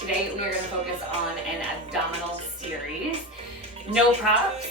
Today we are going to focus on an abdominal series. No props,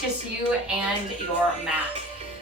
just you and your mat.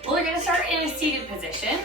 Well, we're going to start in a seated position,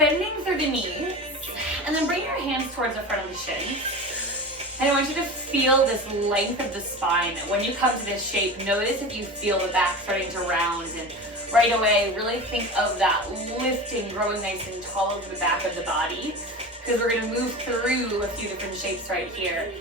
bending through the knees, and then bring your hands towards the front of the shins. And I want you to feel this length of the spine. When you come to this shape, notice if you feel the back starting to round, and right away, really think of that lifting, growing nice and tall to the back of the body, because we're going to move through a few different shapes right here.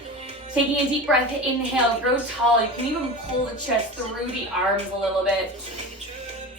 Taking a deep breath, inhale, grow tall. You can even pull the chest through the arms a little bit.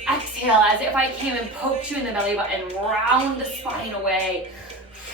Exhale, as if I came and poked you in the belly button, round the spine away.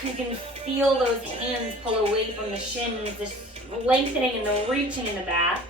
You can feel those hands pull away from the shins, this lengthening and the reaching in the back.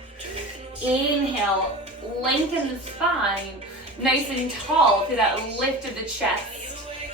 Inhale, lengthen the spine, nice and tall through that lift of the chest.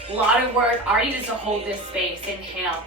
A lot of work already just to hold this space. Inhale.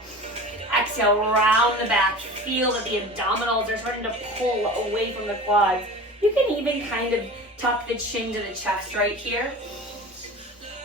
Exhale, round the back. Feel that the abdominals are starting to pull away from the quads. You can even kind of tuck the chin to the chest right here.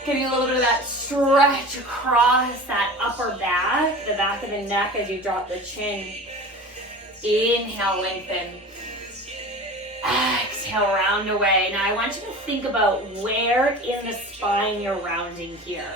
Getting a little bit of that stretch across that upper back, the back of the neck as you drop the chin. Inhale, lengthen. Exhale, round away. Now I want you to think about where in the spine you're rounding here.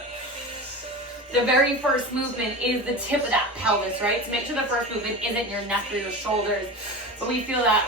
The very first movement is the tip of that pelvis, right? So make sure the first movement isn't your neck or your shoulders, but we feel that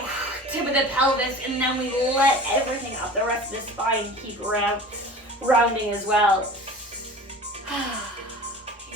tip of the pelvis, and then we let everything up. The rest of the spine keep rounding as well.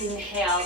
Inhale.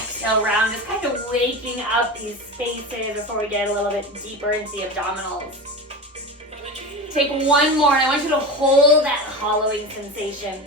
Exhale, round. Just kind of waking up these spaces before we get a little bit deeper into the abdominals. Take one more, and I want you to hold that hollowing sensation.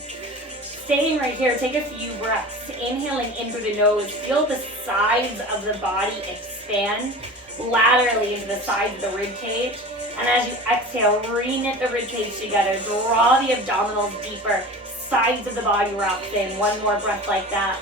Staying right here, take a few breaths. Inhaling in through the nose. Feel the sides of the body expand laterally into the sides of the rib cage. And as you exhale, reknit the rib cage together. Draw the abdominals deeper. Sides of the body wrapped in. One more breath like that.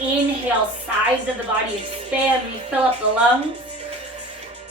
Inhale, sides of the body expand. We fill up the lungs.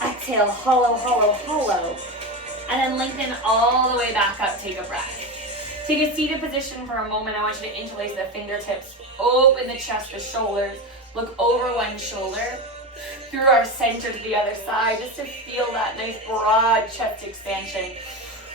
Exhale, hollow, hollow, hollow. And then lengthen all the way back up. Take a breath. Take a seated position for a moment. I want you to interlace the fingertips. Open the chest, the shoulders. Look over one shoulder. Through our center to the other side, just to feel that nice broad chest expansion.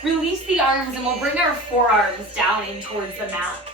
Release the arms, and we'll bring our forearms down in towards the mat.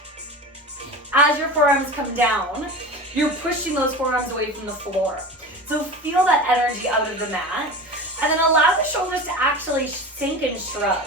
As your forearms come down, you're pushing those forearms away from the floor. So feel that energy out of the mat, and then allow the shoulders to actually sink and shrug.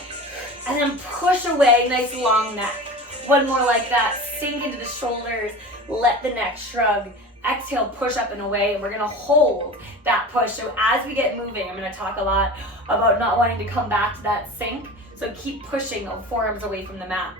And then push away, nice long neck. One more like that, sink into the shoulders, let the neck shrug. Exhale, push up and away, and we're gonna hold that push. So as we get moving, I'm gonna talk a lot about not wanting to come back to that sink. So keep pushing the forearms away from the mat.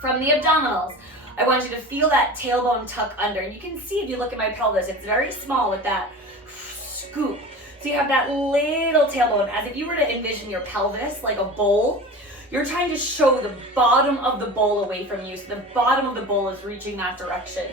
From the abdominals, I want you to feel that tailbone tuck under. And you can see if you look at my pelvis, it's very small with that scoop. So you have that little tailbone, as if you were to envision your pelvis like a bowl. You're trying to show the bottom of the bowl away from you, so the bottom of the bowl is reaching that direction.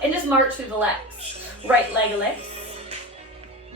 And just march through the legs. Right leg lifts.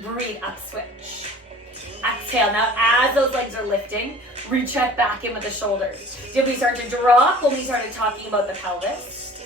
Breathe up, switch. Exhale. Now as those legs are lifting, recheck back in with the shoulders. Did we start to drop when we started talking about the pelvis?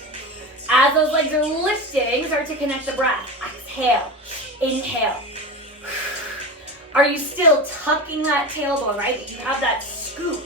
As those legs are lifting, start to connect the breath. Exhale. Inhale. Are you still tucking that tailbone, right? You have that scoop,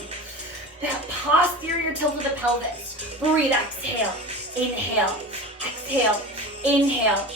that posterior tilt of the pelvis. Breathe, exhale, inhale, exhale, inhale.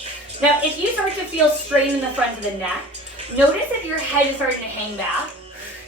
Now, if you start to feel strain in the front of the neck, notice if your head is starting to hang back.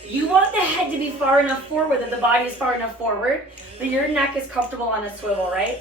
You want the head to be far enough forward, that the body is far enough forward, that your neck is comfortable on a swivel, right?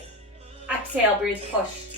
Exhale, breathe, push.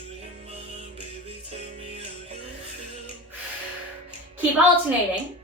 Keep alternating,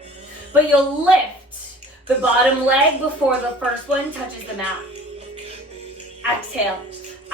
but you'll lift the bottom leg before the first one touches the mat. Exhale,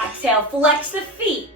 exhale, flex the feet.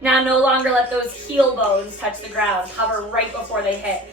Now no longer let those heel bones touch the ground. Hover right before they hit.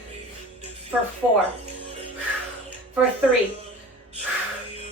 For 4, for 3,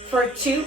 for 2.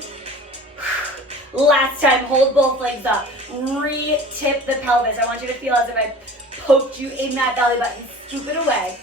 Last time, hold both legs up. Re-tip the pelvis. I want you to feel as if I poked you in that belly button. Scoop it away.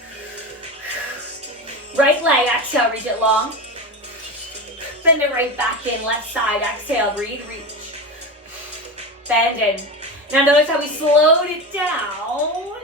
Right leg, exhale, reach it long. Bend it right back in, left side, exhale, breathe, reach. Bend in. Now notice how we slowed it down,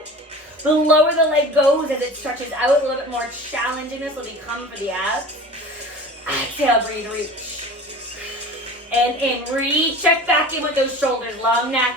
The lower the leg goes as it stretches out, a little bit more challenging this will become for the abs. Exhale, breathe, reach. And in, reach, check back in with those shoulders, long neck.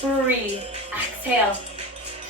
Breathe, exhale,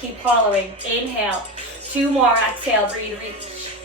keep following, inhale. 2 more, exhale, breathe, reach.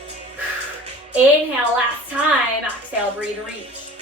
Inhale, last time, exhale, breathe, reach.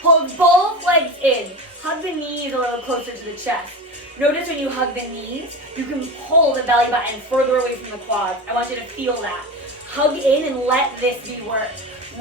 Hold both legs in, hug the knees a little closer to the chest. Notice when you hug the knees, you can pull the belly button further away from the quads. I want you to feel that. Hug in and let this be work.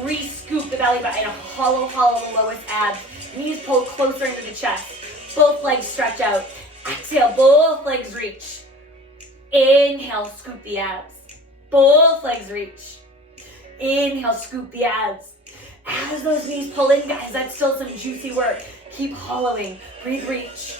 Re-scoop the belly button, hollow the lowest abs. Knees pull closer into the chest. Both legs stretch out. Exhale, both legs reach. Inhale, scoop the abs. Both legs reach. Inhale, scoop the abs. As those knees pull in, guys, that's still some juicy work. Keep hollowing. Breathe, reach.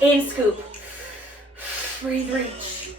In, scoop. Breathe, reach.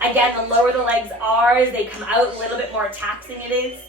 Again, the lower the legs are as they come out, a little bit more taxing it is.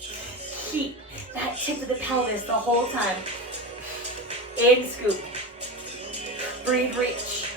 Keep that tip of the pelvis the whole time. In, scoop. Breathe, reach.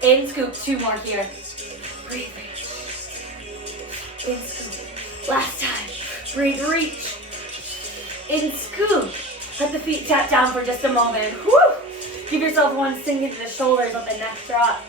In, scoop. 2 more here. Breathe, reach. In, scoop. Last time. Breathe, reach. In, scoop. Let the feet tap down for just a moment. Woo! Give yourself one sink into the shoulders, let the neck drop.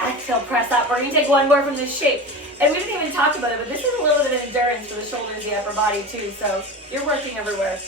Exhale, press up. We're going to take one more from this shape. And we didn't even talk about it, but this is a little bit of endurance for the shoulders, the upper body too. So you're working everywhere.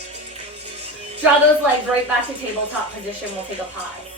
Draw those legs right back to tabletop position. We'll take a pause.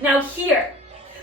Now here,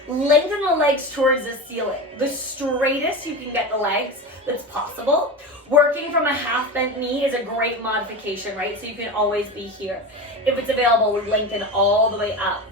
lengthen the legs towards the ceiling. The straightest you can get the legs that's possible. Working from a half bent knee is a great modification, right? So you can always be here. If it's available, we lengthen all the way up.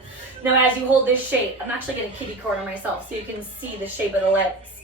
Now as you hold this shape, I'm actually going to kitty corner myself so you can see the shape of the legs.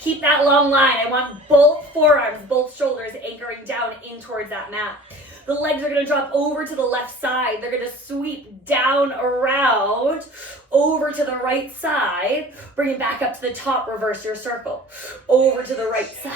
Keep that long line. I want both forearms, both shoulders anchoring down in towards that mat. The legs are going to drop over to the left side. They're going to sweep down around over to the right side. Bring it back up to the top. Reverse your circle. Over to the right side.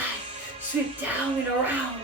Sweep down and around.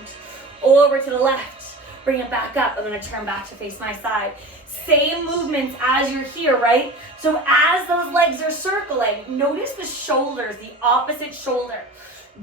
Over to the left. Bring it back up. I'm going to turn back to face my side. Same movements as you're here, right? So as those legs are circling, notice the shoulders, the opposite shoulder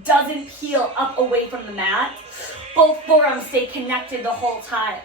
doesn't peel up away from the mat. Both forearms stay connected the whole time.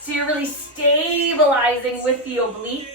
So you're really stabilizing with the obliques.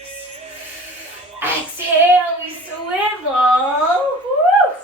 Exhale, we swivel. Woo!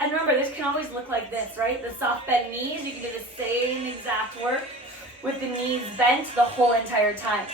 And remember, this can always look like this, right? The soft bent knees, you can do the same exact work with the knees bent the whole entire time.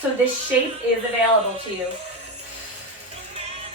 So this shape is available to you.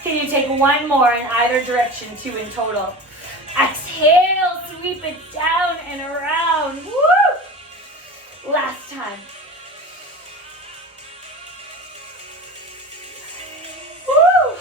Can you take one more in either direction, 2 in total? Exhale, sweep it down and around. Woo! Last time. Woo!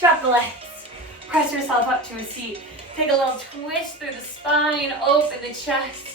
Drop the legs. Press yourself up to a seat. Take a little twist through the spine, open the chest.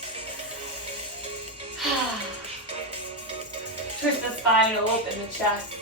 Twist the spine, open the chest.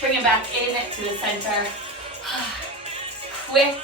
Bring it back in to the center. Quick,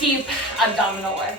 deep abdominal work.